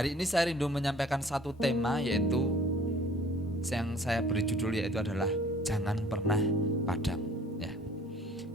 Hari ini saya rindu menyampaikan satu tema, yaitu yang saya beri judul yaitu adalah jangan pernah padam ya.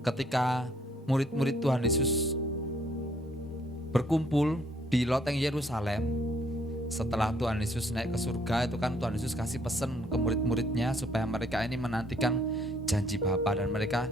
Ketika murid-murid Tuhan Yesus berkumpul di loteng Yerusalem setelah Tuhan Yesus naik ke surga, itu kan Tuhan Yesus kasih pesan ke murid-muridnya supaya mereka ini menantikan janji Bapa, dan mereka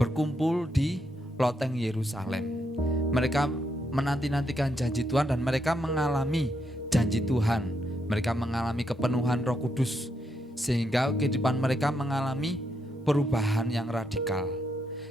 berkumpul di loteng Yerusalem. Mereka menanti-nantikan janji Tuhan dan mereka mengalami janji Tuhan. Mereka mengalami kepenuhan Roh Kudus sehingga kehidupan mereka mengalami perubahan yang radikal.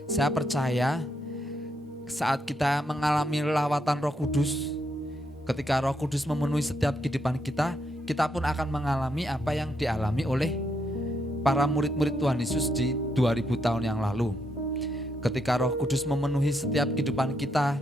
Saya percaya saat kita mengalami lawatan Roh Kudus, ketika Roh Kudus memenuhi setiap kehidupan kita, kita pun akan mengalami apa yang dialami oleh para murid-murid Tuhan Yesus di 2000 tahun yang lalu. Ketika Roh Kudus memenuhi setiap kehidupan kita,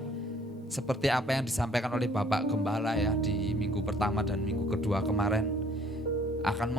seperti apa yang disampaikan oleh Bapak Gembala ya di minggu pertama dan minggu kedua kemarin,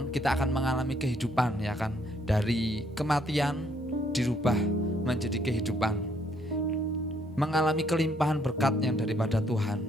kita akan mengalami kehidupan ya kan, dari kematian dirubah menjadi kehidupan, mengalami kelimpahan berkat yang daripada Tuhan,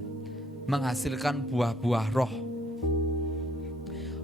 menghasilkan buah-buah roh.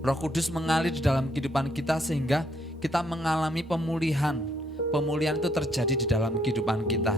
Roh Kudus mengalir di dalam kehidupan kita sehingga kita mengalami pemulihan. Pemulihan itu terjadi di dalam kehidupan kita,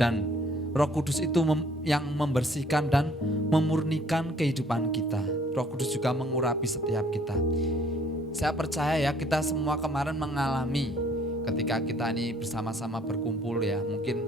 dan Roh Kudus itu yang membersihkan dan memurnikan kehidupan kita. Roh Kudus juga mengurapi setiap kita. Saya percaya ya, kita semua kemarin mengalami ketika kita ini bersama-sama berkumpul ya, mungkin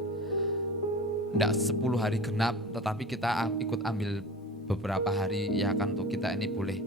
enggak 10 hari genap, tetapi kita ikut ambil beberapa hari ya kan, untuk kita ini boleh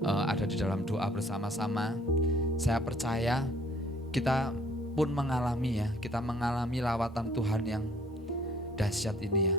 ada di dalam doa bersama-sama. Saya percaya kita pun mengalami ya, kita mengalami lawatan Tuhan yang dahsyat ini ya.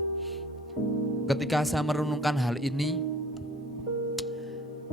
Ketika saya merenungkan hal ini,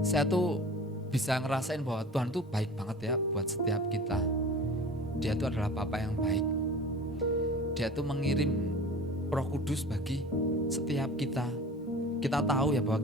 saya tuh bisa ngerasain bahwa Tuhan tuh baik banget ya buat setiap kita. Dia tuh adalah Bapa yang baik. Dia tuh mengirim Roh Kudus bagi setiap kita. Kita tahu ya bahwa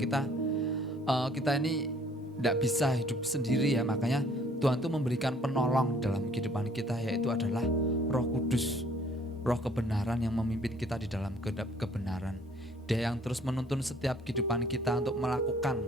kita ini tidak bisa hidup sendiri ya, makanya Tuhan tuh memberikan penolong dalam kehidupan kita, yaitu adalah Roh Kudus. Roh kebenaran yang memimpin kita di dalam kebenaran. Dia yang terus menuntun setiap kehidupan kita untuk melakukan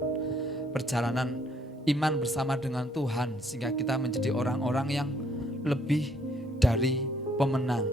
perjalanan iman bersama dengan Tuhan, sehingga kita menjadi orang-orang yang lebih dari pemenang.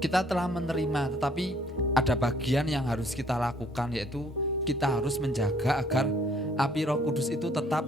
Kita telah menerima, tetapi ada bagian yang harus kita lakukan, yaitu kita harus menjaga agar api Roh Kudus itu tetap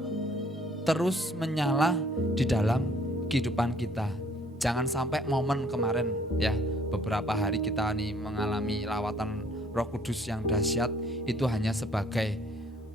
terus menyala di dalam kehidupan kita. Jangan sampai momen kemarin ya, beberapa hari kita nih mengalami lawatan Roh Kudus yang dahsyat, itu hanya sebagai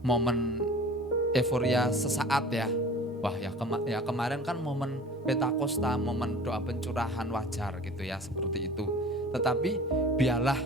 momen euforia sesaat ya. Wah ya, kemarin kan momen Pentakosta, momen doa pencurahan, wajar gitu ya, seperti itu. Tetapi biarlah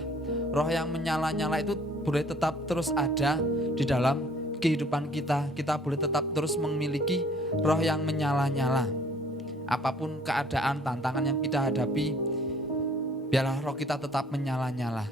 roh yang menyala-nyala itu boleh tetap terus ada di dalam kehidupan kita. Kita boleh tetap terus memiliki roh yang menyala-nyala. Apapun keadaan, tantangan yang kita hadapi, biarlah roh kita tetap menyala-nyala.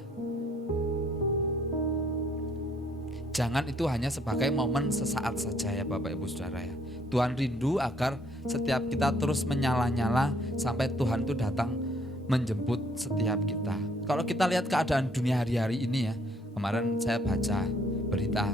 Jangan itu hanya sebagai momen sesaat saja ya Bapak Ibu Saudara ya. Tuhan rindu agar setiap kita terus menyala-nyala sampai Tuhan itu datang menjemput setiap kita. Kalau kita lihat keadaan dunia hari-hari ini ya, kemarin saya baca berita,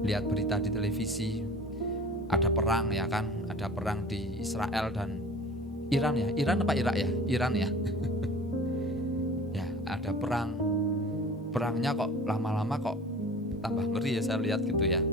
lihat berita di televisi, ada perang ya kan, ada perang di Israel dan Iran ya, Iran apa Irak ya? Iran ya. Ya, ada perang. Perangnya kok lama-lama kok tambah ngeri ya, saya lihat gitu ya.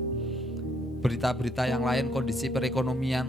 Berita-berita yang lain, kondisi perekonomian,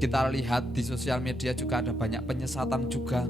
kita lihat di sosial media juga ada banyak penyesatan juga.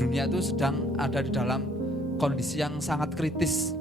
Dunia itu sedang ada di dalam kondisi yang sangat kritis.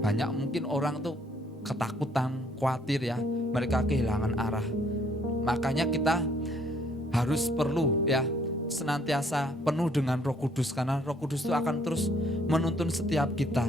Banyak mungkin orang tuh ketakutan, khawatir ya, mereka kehilangan arah. Makanya kita harus perlu ya senantiasa penuh dengan Roh Kudus, karena Roh Kudus itu akan terus menuntun setiap kita.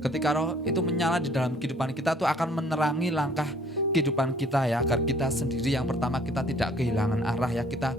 Ketika roh itu menyala di dalam kehidupan kita, itu akan menerangi langkah kehidupan kita ya, agar kita sendiri yang pertama kita tidak kehilangan arah ya, kita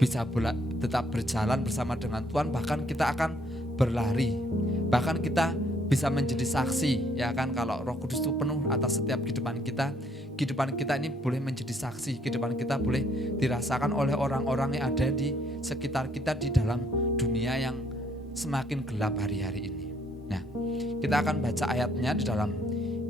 bisa tetap berjalan bersama dengan Tuhan, bahkan kita akan berlari, bahkan kita bisa menjadi saksi ya kan. Kalau Roh Kudus itu penuh atas setiap kehidupan kita ini boleh menjadi saksi, kehidupan kita boleh dirasakan oleh orang-orang yang ada di sekitar kita di dalam dunia yang semakin gelap hari-hari ini Nah, kita akan baca ayatnya di dalam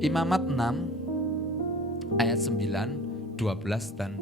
Imamat 6 ayat 9, 12 dan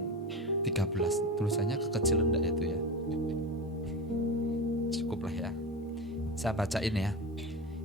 13. Tulisannya kekecilan enggak itu ya? Cukuplah ya. Saya bacain ya.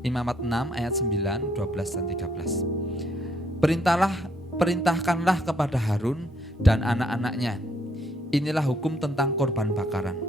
Imamat 6 ayat 9, 12 dan 13. Perintahkanlah kepada Harun dan anak-anaknya. Inilah hukum tentang korban bakaran.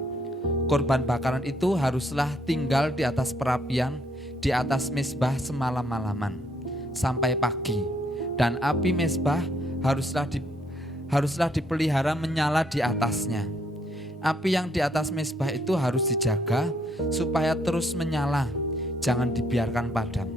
Korban bakaran itu haruslah tinggal di atas perapian, di atas mezbah semalam-malaman sampai pagi. Dan api mezbah haruslah dipelihara menyala di atasnya. Api yang di atas mezbah itu harus dijaga supaya terus menyala, jangan dibiarkan padam.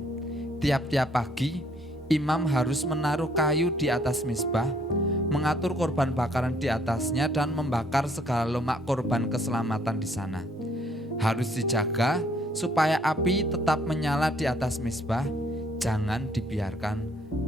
Tiap-tiap pagi imam harus menaruh kayu di atas mezbah, mengatur korban bakaran di atasnya dan membakar segala lemak korban keselamatan di sana. Harus dijaga supaya api tetap menyala di atas mezbah, jangan dibiarkan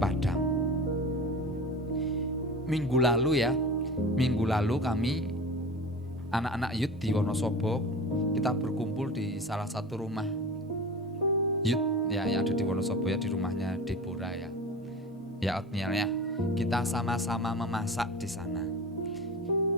padam. Minggu lalu kami anak-anak youth di Wonosobo, kita berkumpul di salah satu rumah youth ya yang ada di Wonosobo ya, di rumahnya Deborah ya. Ya Otniel ya. Kita sama-sama memasak di sana.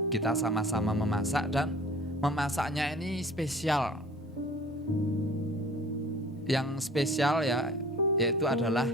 Kita sama-sama memasak dan memasaknya ini spesial. Yang spesial ya yaitu adalah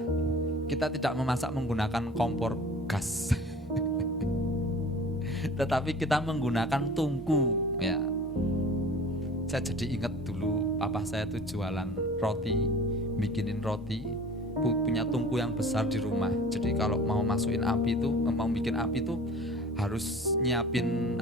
kita tidak memasak menggunakan kompor gas. Tetapi kita menggunakan tungku ya. Saya jadi ingat dulu papa saya tuh jualan roti, bikinin roti, punya tungku yang besar di rumah. Jadi kalau mau masukin api itu, mau bikin api itu harus nyiapin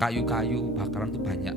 kayu-kayu bakaran tuh banyak.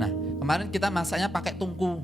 Nah, kemarin kita masaknya pakai tungku.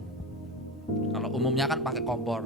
Kalau umumnya kan pakai kompor.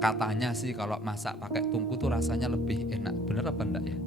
Katanya sih kalau masak pakai tungku tuh rasanya lebih enak. Bener apa enggak ya?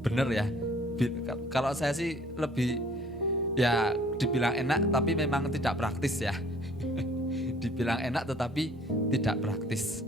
Bener ya. Kalau saya sih lebih ya dibilang enak tapi memang tidak praktis ya. Dibilang enak tetapi tidak praktis.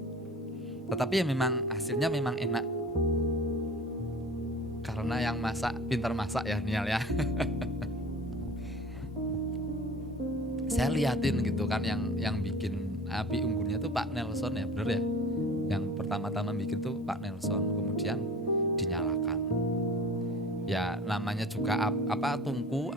Tetapi ya memang hasilnya memang enak. Karena yang masak pintar masak ya Nial ya. Saya liatin gitu kan yang bikin api unggunnya tuh Pak Nelson ya, bener ya. Yang pertama-tama bikin tuh Pak Nelson, kemudian dinyalakan. Ya namanya juga tungku,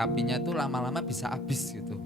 apinya itu lama-lama bisa habis gitu.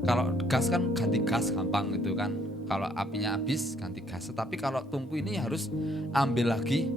Kalau gas kan ganti gas gampang gitu kan. Kalau apinya habis ganti gas. Tapi kalau tungku ini harus ambil lagi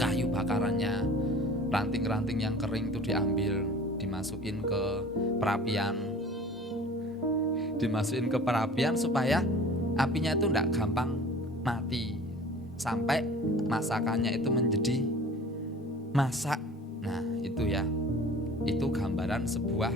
kayu bakarannya, ranting-ranting yang kering itu diambil, dimasukin ke perapian supaya apinya itu enggak gampang mati sampai masakannya itu menjadi masak. Nah itu ya, itu gambaran sebuah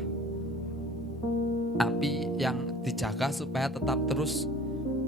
api yang dijaga supaya tetap terus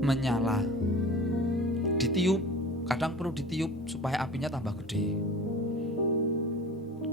menyala. Ditiup, kadang perlu ditiup supaya apinya tambah gede.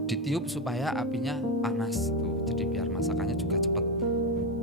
Ditiup supaya apinya panas itu. Jadi biar masakannya juga cepat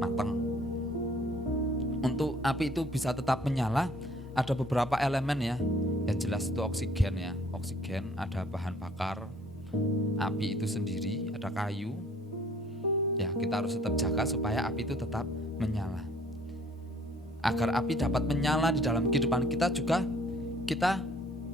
matang. Untuk api itu bisa tetap menyala, ada beberapa elemen ya. Ya jelas itu oksigen ya. Oksigen, ada bahan bakar. Api itu sendiri, ada kayu. Ya, kita harus tetap jaga supaya api itu tetap menyala. Agar api dapat menyala di dalam kehidupan kita juga kita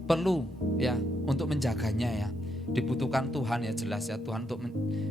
perlu ya untuk menjaganya ya. Dibutuhkan Tuhan ya jelas ya, Tuhan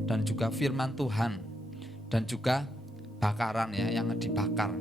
dan juga firman Tuhan dan juga bakaran ya yang dibakar.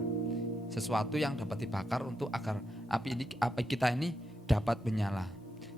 Sesuatu yang dapat dibakar untuk agar api kita ini dapat menyala.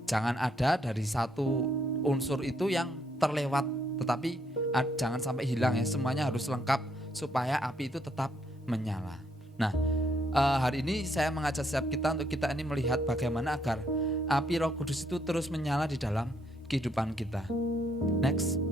Jangan ada dari satu unsur itu yang terlewat, tetapi jangan sampai hilang ya, semuanya harus lengkap supaya api itu tetap menyala. Nah, hari ini saya mengajak setiap kita untuk kita ini melihat bagaimana agar api Roh Kudus itu terus menyala di dalam kehidupan kita. Next.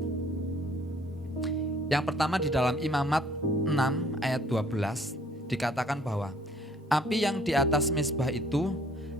Yang pertama di dalam Imamat 6 ayat 12 dikatakan bahwa api yang di atas mezbah itu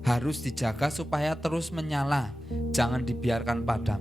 harus dijaga supaya terus menyala, jangan dibiarkan padam.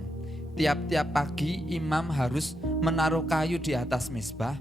Tiap-tiap pagi imam harus menaruh kayu di atas mezbah,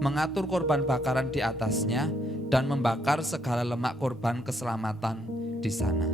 mengatur korban bakaran di atasnya, dan membakar segala lemak korban keselamatan di sana.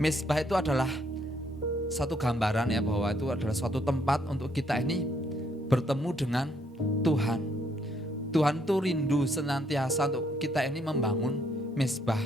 Mezbah itu adalah satu gambaran ya, bahwa itu adalah suatu tempat untuk kita ini bertemu dengan Tuhan. Tuhan tuh rindu senantiasa untuk kita ini membangun mezbah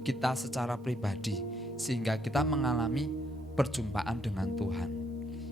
kita secara pribadi, sehingga kita mengalami perjumpaan dengan Tuhan.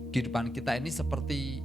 Kehidupan kita ini seperti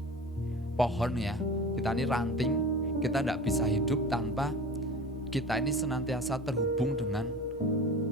pohon ya, kita ini ranting, kita tidak bisa hidup tanpa kita ini senantiasa terhubung dengan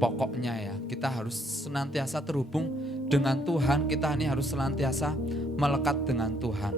pokoknya ya. Kita harus senantiasa terhubung dengan Tuhan, kita ini harus senantiasa melekat dengan Tuhan.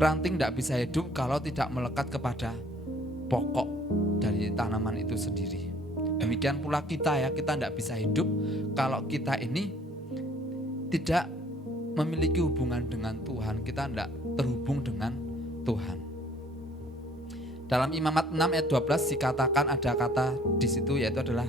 Ranting tidak bisa hidup kalau tidak melekat kepada pokok dari tanaman itu sendiri. Demikian pula kita ya, kita tidak bisa hidup kalau kita ini tidak memiliki hubungan dengan Tuhan, kita tidak terhubung dengan Tuhan. Dalam Imamat 6 ayat 12 dikatakan ada kata di situ, yaitu adalah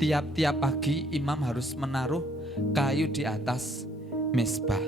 tiap-tiap pagi imam harus menaruh kayu di atas mezbah.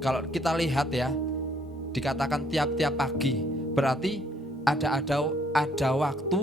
Kalau kita lihat ya, dikatakan tiap-tiap pagi, berarti ada waktu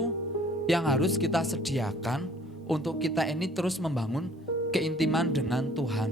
yang harus kita sediakan untuk kita ini terus membangun keintiman dengan Tuhan.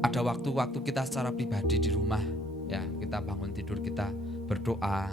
Ada waktu-waktu kita secara pribadi di rumah ya, kita bangun tidur, kita berdoa,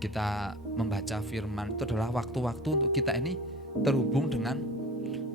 kita membaca firman. Itu adalah waktu-waktu untuk kita ini terhubung dengan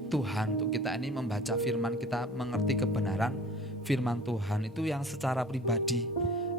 Tuhan, untuk kita ini membaca firman, kita mengerti kebenaran firman Tuhan itu yang secara pribadi.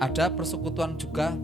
Ada persekutuan juga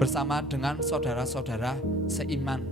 bersama dengan saudara-saudara seiman.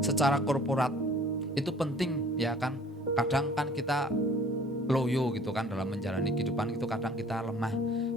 Secara korporat itu penting ya kan. Kadang kan kita loyo gitu kan dalam menjalani kehidupan, itu kadang kita lemah.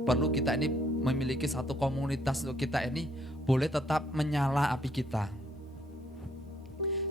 Perlu kita ini memiliki satu komunitas untuk kita ini boleh tetap menyala api kita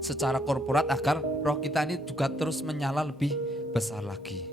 secara korporat, agar roh kita ini juga terus menyala lebih besar lagi.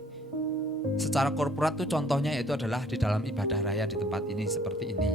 Secara korporat tuh contohnya yaitu adalah di dalam ibadah raya di tempat ini seperti ini.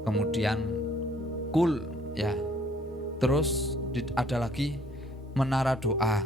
Kemudian kul ya. Terus ada lagi menara doa.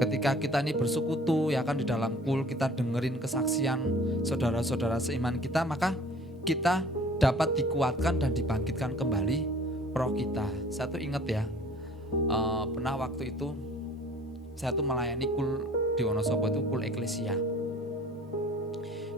Ketika kita ini bersekutu ya kan di dalam kul, kita dengerin kesaksian saudara-saudara seiman kita, maka kita dapat dikuatkan dan dibangkitkan kembali roh kita. Saya tuh ingat ya, pernah waktu itu saya tuh melayani kul di Wonosobo, itu kul eklesia.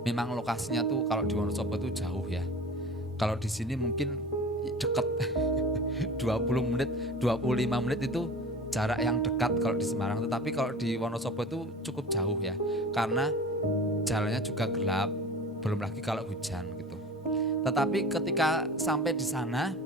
Memang lokasinya tuh kalau di Wonosobo tuh jauh ya. Kalau di sini mungkin deket 20 menit, 25 menit itu jarak yang dekat kalau di Semarang. Tetapi kalau di Wonosobo itu cukup jauh ya, karena jalannya juga gelap, belum lagi kalau hujan gitu. Tetapi ketika sampai di sana,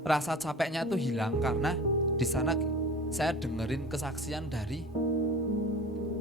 rasa capeknya itu hilang, karena di sana saya dengerin kesaksian dari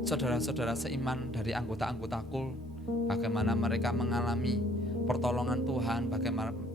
saudara-saudara seiman, dari anggota-anggota kul, bagaimana mereka mengalami pertolongan Tuhan,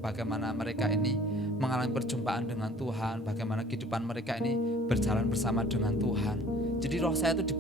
bagaimana mereka ini mengalami perjumpaan dengan Tuhan, bagaimana kehidupan mereka ini berjalan bersama dengan Tuhan. Jadi roh saya itu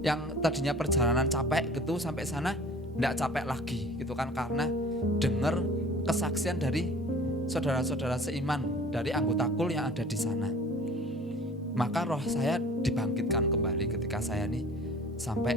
yang tadinya perjalanan capek gitu, sampai sana tidak capek lagi gitu kan, karena dengar kesaksian dari saudara-saudara seiman, dari anggota kul yang ada di sana. Maka roh saya dibangkitkan kembali ketika saya nih sampai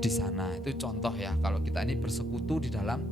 di sana. Itu contoh ya, kalau kita ini bersekutu di dalam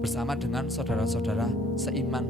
bersama dengan saudara-saudara seiman.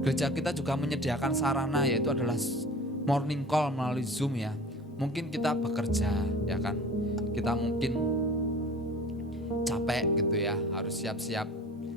Gereja kita juga menyediakan sarana, yaitu adalah morning call melalui Zoom ya. Mungkin kita bekerja ya kan, kita mungkin capek gitu ya, harus siap-siap.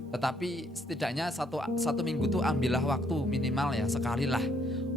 Tetapi setidaknya satu minggu tuh ambillah waktu minimal ya sekali lah,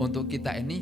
untuk kita ini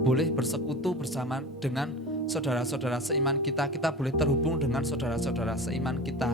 boleh bersekutu bersama dengan saudara-saudara seiman kita. Kita boleh terhubung dengan saudara-saudara seiman kita,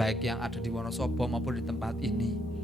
baik yang ada di Wonosobo maupun di tempat ini.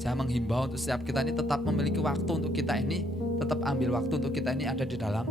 Saya menghimbau untuk setiap kita ini tetap memiliki waktu untuk kita ini, tetap ambil waktu untuk kita ini ada di dalam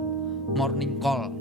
morning call.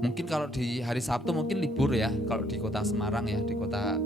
Mungkin kalau di hari Sabtu mungkin libur ya, kalau di kota Semarang ya, di kota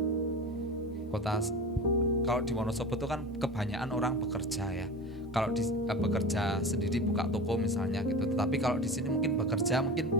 kalau di Wonosobo itu kan kebanyakan orang bekerja ya. Kalau bekerja sendiri buka toko misalnya gitu. Tetapi kalau di sini mungkin bekerja, mungkin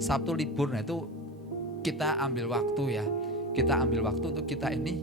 Sabtu libur. Nah itu kita ambil waktu ya. Kita ambil waktu untuk kita ini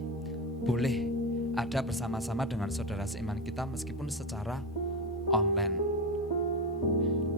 boleh ada bersama-sama dengan saudara seiman kita meskipun secara online.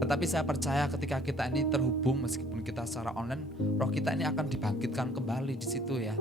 Tetapi saya percaya ketika kita ini terhubung meskipun kita secara online, roh kita ini akan dibangkitkan kembali di situ ya.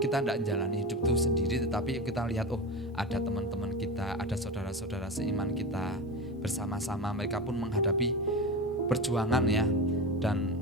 Kita tidak menjalani hidup itu sendiri, tetapi kita lihat ada teman-teman kita, ada saudara-saudara seiman kita bersama-sama, mereka pun menghadapi perjuangan ya, dan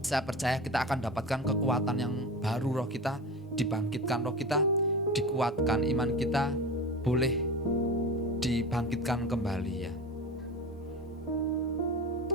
Saya percaya kita akan dapatkan kekuatan yang baru, roh kita dibangkitkan, roh kita dikuatkan, iman kita boleh dibangkitkan kembali ya.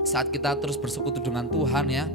Saat kita terus bersekutu dengan Tuhan ya,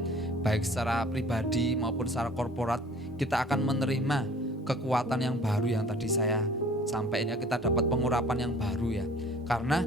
baik secara pribadi maupun secara korporat, kita akan menerima kekuatan yang baru yang tadi saya sampaikan ya. Kita dapat pengurapan yang baru ya. Karena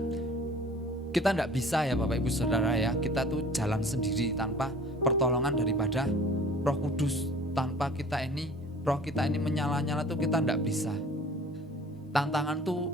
kita tidak bisa ya Bapak Ibu Saudara ya, kita tuh jalan sendiri tanpa pertolongan daripada Roh Kudus. Tanpa roh kita ini menyala-nyala tuh kita tidak bisa. Tantangan tuh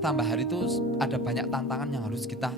tambah hari tuh ada banyak tantangan yang harus kita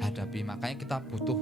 hadapi. Makanya kita butuh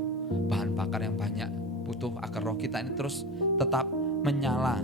bahan bakar yang banyak, butuh agar roh kita ini terus tetap menyala.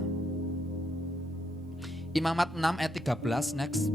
Imamat 6 ayat 13 next.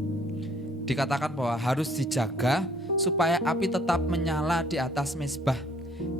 Dikatakan bahwa harus dijaga supaya api tetap menyala di atas mezbah.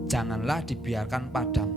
Janganlah dibiarkan padam.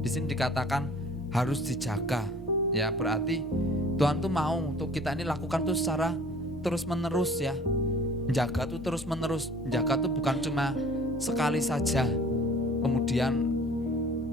Di sini dikatakan harus dijaga. Ya, berarti Tuhan tuh mau untuk kita ini lakukan tuh secara terus menerus ya. Menjaga tuh terus menerus. Menjaga tuh bukan cuma sekali saja, kemudian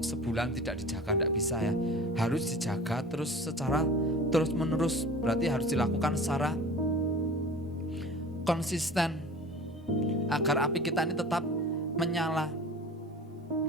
sebulan tidak dijaga, tidak bisa ya. Harus dijaga terus secara terus menerus. Berarti harus dilakukan secara konsisten agar api kita ini tetap menyala.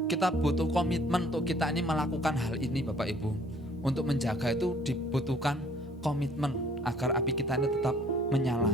Kita butuh komitmen untuk kita ini melakukan hal ini Bapak Ibu. Untuk menjaga itu dibutuhkan komitmen agar api kita ini tetap menyala.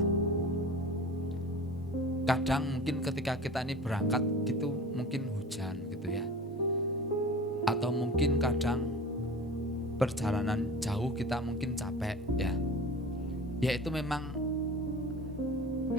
Kadang mungkin ketika kita ini berangkat gitu mungkin hujan gitu ya. Atau mungkin kadang perjalanan jauh kita mungkin capek ya. Ya itu memang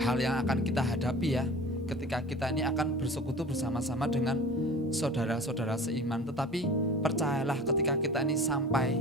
hal yang akan kita hadapi ya. Ketika kita ini akan bersekutu bersama-sama dengan saudara-saudara seiman. Tetapi percayalah ketika kita ini sampai,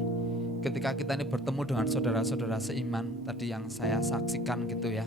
ketika kita ini bertemu dengan saudara-saudara seiman tadi yang saya saksikan gitu ya,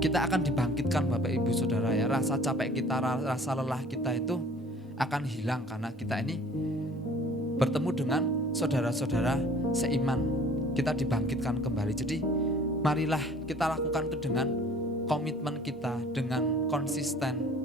kita akan dibangkitkan Bapak Ibu Saudara ya. Rasa capek kita, rasa lelah kita itu akan hilang karena kita ini bertemu dengan saudara-saudara seiman. Kita dibangkitkan kembali. Jadi marilah kita lakukan itu dengan komitmen kita, dengan konsisten.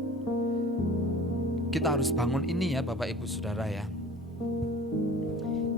Kita harus bangun ini ya Bapak Ibu Saudara ya.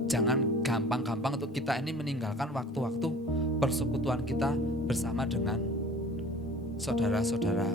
Jangan gampang-gampang untuk kita ini meninggalkan waktu-waktu persekutuan kita bersama dengan saudara-saudara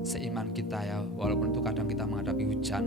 seiman kita ya. Walaupun itu kadang kita menghadapi hujan,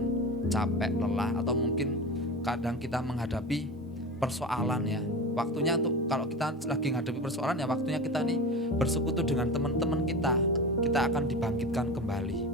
capek, lelah, atau mungkin kadang kita menghadapi persoalan ya. Waktunya untuk kalau kita lagi menghadapi persoalan ya, waktunya kita nih bersekutu dengan teman-teman kita. Kita akan dibangkitkan kembali.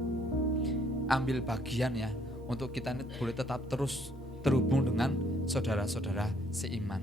Ambil bagian ya untuk kita ini boleh tetap terus terhubung dengan saudara-saudara seiman.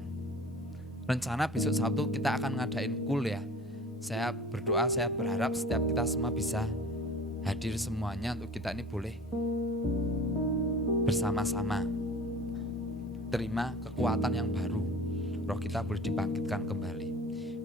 Rencana besok Sabtu kita akan ngadain kul ya. Saya berdoa, saya berharap setiap kita semua bisa hadir semuanya untuk kita ini boleh bersama-sama terima kekuatan yang baru. Roh kita boleh dibangkitkan kembali.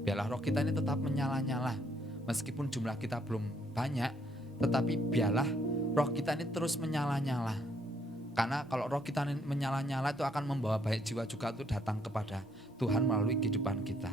Biarlah roh kita ini tetap menyala-nyala. Meskipun jumlah kita belum banyak, tetapi biarlah roh kita ini terus menyala-nyala. Karena kalau roh kita ini menyala-nyala itu akan membawa banyak jiwa juga untuk datang kepada Tuhan melalui kehidupan kita.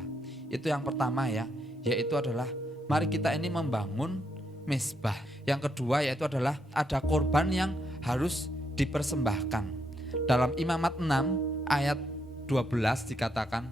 Itu yang pertama ya, yaitu adalah mari kita ini membangun mezbah. Yang kedua yaitu adalah ada korban yang harus dipersembahkan. Dalam Imamat 6 ayat 12 dikatakan,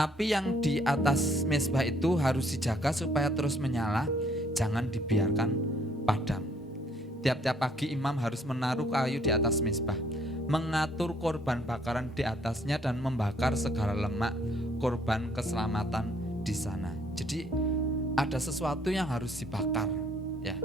api yang di atas mezbah itu harus dijaga supaya terus menyala, jangan dibiarkan padam. Tiap-tiap pagi imam harus menaruh kayu di atas mezbah, mengatur korban bakaran di atasnya dan membakar segala lemak korban keselamatan di sana. Jadi ada sesuatu yang harus dibakar ya.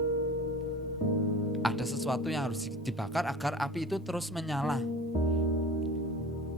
Ada sesuatu yang harus dibakar agar api itu terus menyala.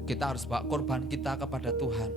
Kita harus bawa korban kita kepada Tuhan.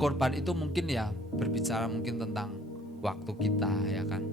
Korban itu mungkin ya berbicara mungkin tentang waktu kita ya kan.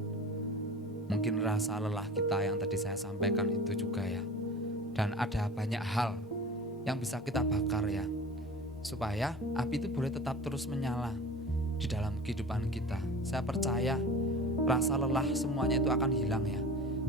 Mungkin rasa lelah kita yang tadi saya sampaikan itu juga ya. Dan ada banyak hal yang bisa kita bakar ya. Supaya api itu boleh tetap terus menyala di dalam kehidupan kita. Saya percaya rasa lelah semuanya itu akan hilang ya.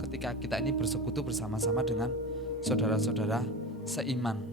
Ketika kita ini bersekutu bersama-sama dengan saudara-saudara seiman.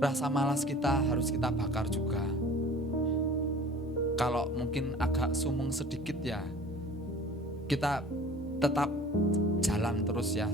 Rasa malas kita harus kita bakar juga. Kalau mungkin agak sumung sedikit ya, kita tetap jalan terus ya.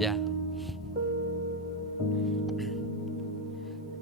Ya.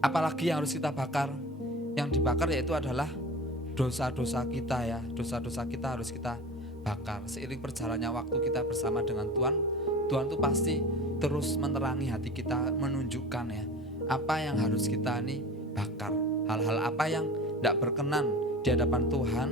Apalagi yang harus kita bakar? Yang dibakar yaitu adalah dosa-dosa kita ya. Dosa-dosa kita harus kita bakar. Seiring perjalannya waktu kita bersama dengan Tuhan, Tuhan tuh pasti terus menerangi hati kita, menunjukkan ya apa yang harus kita nih bakar. Hal-hal apa yang tidak berkenan di hadapan Tuhan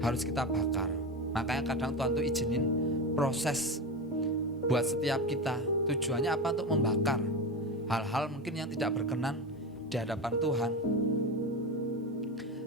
harus kita bakar. Makanya kadang Tuhan tuh izinin proses buat setiap kita. Tujuannya apa? Untuk membakar hal-hal mungkin yang tidak berkenan di hadapan Tuhan.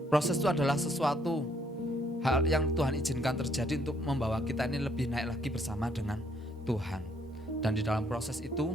Proses itu adalah sesuatu hal yang Tuhan izinkan terjadi untuk membawa kita ini lebih naik lagi bersama dengan Tuhan. Dan di dalam proses itu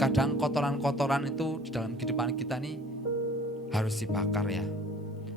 kadang kotoran-kotoran itu di dalam kehidupan kita ini harus dibakar ya.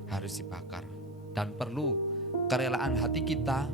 Harus dibakar. Dan perlu kerelaan hati kita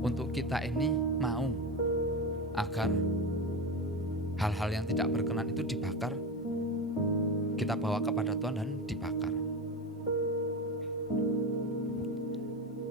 untuk kita ini mau agar hal-hal yang tidak berkenan itu dibakar, kita bawa kepada Tuhan dan dibakar.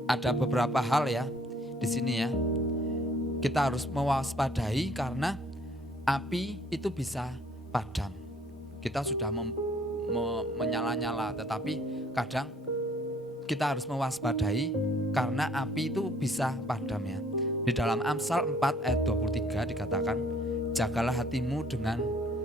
Ada beberapa hal ya di sini ya. Kita harus mewaspadai karena api itu bisa padam. Kita sudah menyala-nyala, tetapi kadang kita harus mewaspadai karena api itu bisa padam ya. Di dalam Amsal 4 ayat 23 dikatakan, jagalah hatimu dengan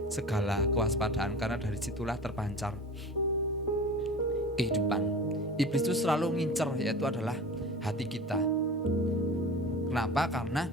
segala kewaspadaan karena dari situlah terpancar kehidupan. Iblis itu selalu ngincer, yaitu adalah hati kita. Kenapa? Karena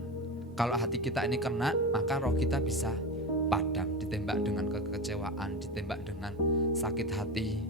kalau hati kita ini kena, maka roh kita bisa padam, ditembak dengan kekecewaan, ditembak dengan sakit hati.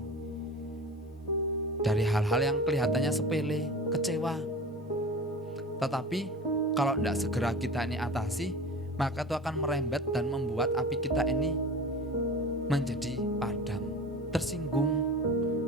Dari hal-hal yang kelihatannya sepele, kecewa. Tetapi kalau tidak segera kita ini atasi, maka itu akan merembet dan membuat api kita ini menjadi padam, tersinggung,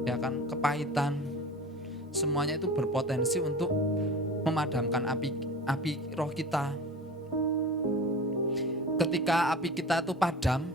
ya kan, kepahitan. Semuanya itu berpotensi untuk memadamkan api roh kita. Ketika api kita itu padam,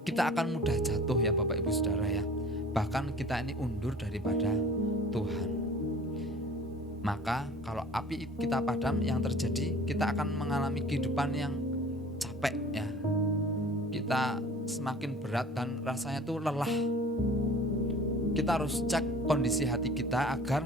kita akan mudah jatuh ya Bapak Ibu Saudara ya. Bahkan kita ini undur daripada Tuhan. Maka kalau api kita padam, yang terjadi kita akan mengalami kehidupan yang capek ya. Kita semakin berat dan rasanya tuh lelah. Kita harus cek kondisi hati kita agar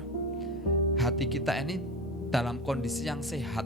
hati kita ini dalam kondisi yang sehat.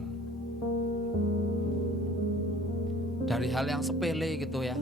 Dari hal yang sepele gitu ya.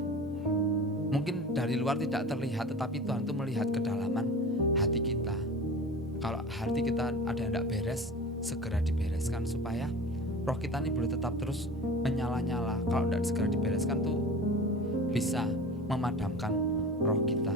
Mungkin dari luar tidak terlihat, tetapi Tuhan itu melihat kedalaman hati kita. Kalau hati kita ada yang tidak beres, segera dibereskan supaya roh kita ini boleh tetap terus menyala-nyala. Kalau tidak segera dibereskan tuh bisa memadamkan roh kita.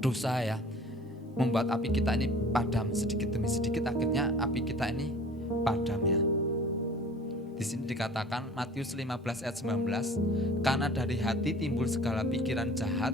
Dosa ya membuat api kita ini padam sedikit demi sedikit, akhirnya api kita ini padam ya. Di sini dikatakan Matius 15 ayat 19, karena dari hati timbul segala pikiran jahat,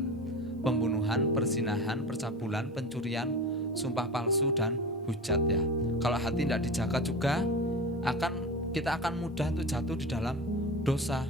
pembunuhan, perzinahan, percabulan, pencurian, sumpah palsu dan hujat ya. Kalau hati tidak dijaga juga kita akan mudah untuk jatuh di dalam dosa,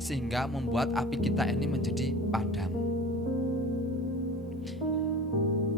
sehingga membuat api kita ini menjadi padam.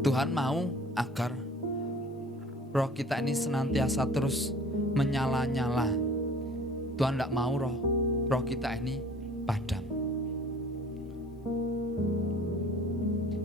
Tuhan mau agar roh kita ini senantiasa terus menyala-nyala. Tuhan tidak mau roh kita ini padam.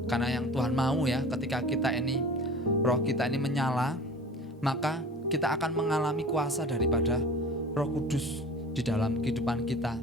Karena yang Tuhan mau ya, ketika roh kita ini menyala, maka kita akan mengalami kuasa daripada Roh Kudus di dalam kehidupan kita,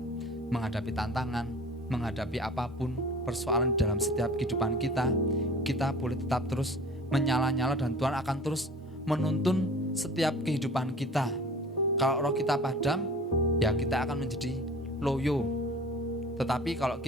menghadapi tantangan, menghadapi apapun persoalan dalam setiap kehidupan kita boleh tetap terus menyala-nyala dan Tuhan akan terus menuntun setiap kehidupan kita. Kalau roh kita padam, ya kita akan menjadi loyo. Tetapi kalau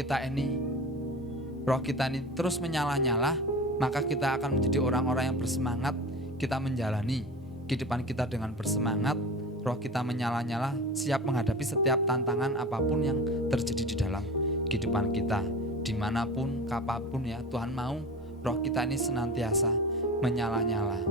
roh kita ini terus menyala-nyala, maka kita akan menjadi orang-orang yang bersemangat. Kita menjalani kehidupan kita dengan bersemangat, roh kita menyala-nyala, siap menghadapi setiap tantangan apapun yang terjadi di dalam kehidupan kita. Dimanapun, kapanpun ya, Tuhan mau roh kita ini senantiasa menyala-nyala.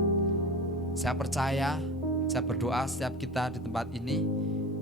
Saya percaya, saya berdoa setiap kita di tempat ini,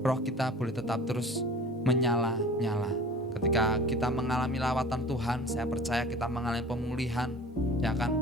roh kita boleh tetap terus menyala-nyala. Ketika kita mengalami lawatan Tuhan, saya percaya kita mengalami pemulihan, ya kan?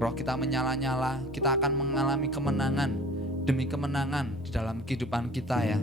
Roh kita menyala-nyala, kita akan mengalami kemenangan demi kemenangan di dalam kehidupan kita ya.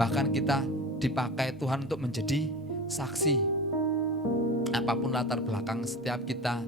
Bahkan kita dipakai Tuhan untuk menjadi saksi apapun latar belakang setiap kita,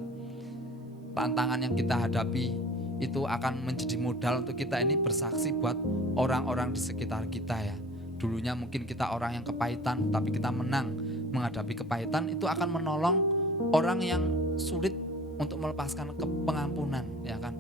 tantangan yang kita hadapi itu akan menjadi modal untuk kita ini bersaksi buat orang-orang di sekitar kita ya. Dulunya mungkin kita orang yang kepahitan, tapi kita menang menghadapi kepahitan, itu akan menolong orang yang sulit untuk melepaskan pengampunan, ya kan.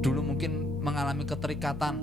Dulu mungkin mengalami keterikatan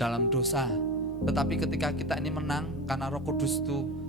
dalam dosa, tetapi ketika kita ini menang karena Roh Kudus itu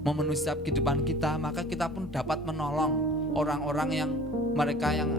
memenuhi setiap kehidupan kita, maka kita pun dapat menolong orang-orang yang mereka yang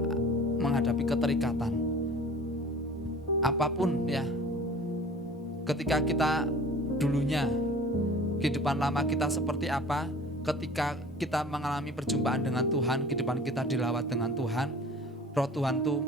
menghadapi keterikatan. Apapun ya, ketika kita dulunya kehidupan lama kita seperti apa, ketika kita mengalami perjumpaan dengan Tuhan, kehidupan kita dilawat dengan Tuhan, Roh Tuhan tuh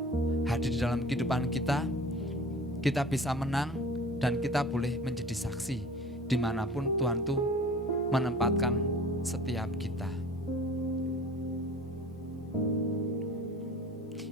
hadir di dalam kehidupan kita bisa menang dan kita boleh menjadi saksi dimanapun Tuhan tuh menempatkan setiap kita.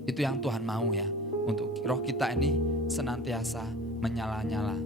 Itu yang Tuhan mau ya, untuk roh kita ini senantiasa menyala-nyala.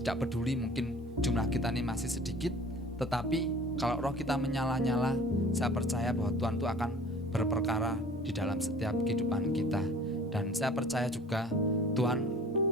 Tidak peduli mungkin jumlah kita ini masih sedikit, tetapi kalau roh kita menyala-nyala, saya percaya bahwa Tuhan itu akan berperkara di dalam setiap kehidupan kita. Dan saya percaya juga Tuhan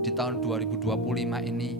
di tahun 2025 ini,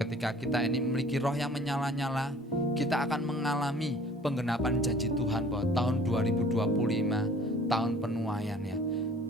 ketika kita ini memiliki roh yang menyala-nyala, kita akan mengalami penggenapan janji Tuhan bahwa tahun 2025 tahun penuaian ya.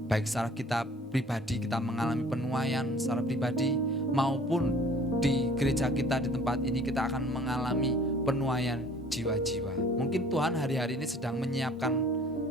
Baik secara kita pribadi kita mengalami penuaian secara pribadi, maupun di gereja kita di tempat ini kita akan mengalami penuaian jiwa-jiwa. Mungkin Tuhan hari-hari ini sedang menyiapkan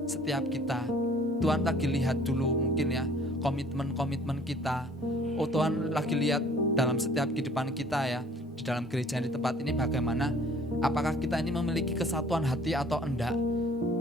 setiap kita. Tuhan lagi lihat dulu mungkin ya komitmen-komitmen kita. Oh Tuhan lagi lihat dalam setiap kehidupan kita ya, di dalam gereja di tempat ini bagaimana, apakah kita ini memiliki kesatuan hati atau enggak,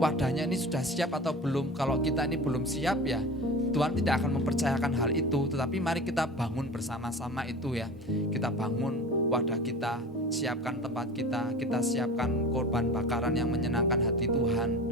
wadahnya ini sudah siap atau belum. Kalau kita ini belum siap ya, Tuhan tidak akan mempercayakan hal itu. Tetapi mari kita bangun bersama-sama itu ya, kita bangun wadah kita, siapkan tempat kita siapkan korban bakaran yang menyenangkan hati Tuhan.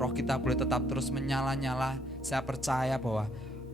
Roh kita boleh tetap terus menyala-nyala. Saya percaya bahwa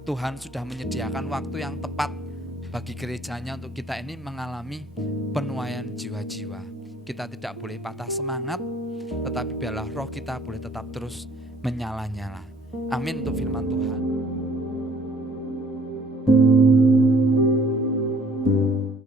Tuhan sudah menyediakan waktu yang tepat bagi gerejanya untuk kita ini mengalami penuaian jiwa-jiwa. Kita tidak boleh patah semangat, tetapi biarlah roh kita boleh tetap terus menyala-nyala. Amin untuk firman Tuhan.